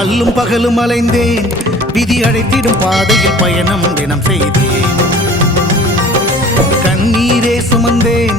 அல்லும் பகலும் அலைந்தேன், விதி அழைத்திடும் பாதையில் பயணம் தினம் செய்தேன். கண்ணீரே சுமந்தேன்,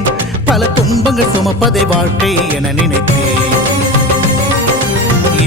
பல துன்பங்கள் சுமப்பதை வாழ்க்கை என நினைத்தேன்.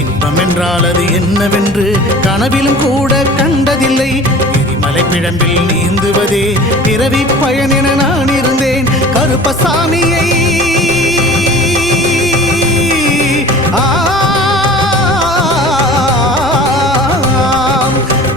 இன்பம் என்றால் அது என்னவென்று கனவிலும் கூட கண்டதில்லை. எரிமலை பிழம்பில் நீந்துவதே பிறவி பயன் என நான் இருந்தேன். கருப்பசாமியை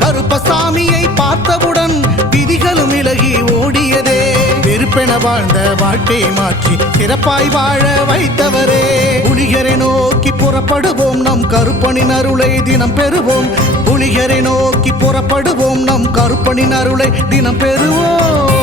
கருப்பசாமியை பார்த்தவுடன் விதிகளும் விலகி ஓடியதே. வெறுப்பென வாழ்ந்த வாழ்க்கையை மாற்றி சிறப்பாய் வாழ வைத்தவரே. புலிகரை நோக்கி புறப்படுவோம், நம் கருப்பனின் அருளை தினம் பெறுவோம். புலிகரை நோக்கி புறப்படுவோம், நம் கருப்பனின் அருளை தினம் பெறுவோம்.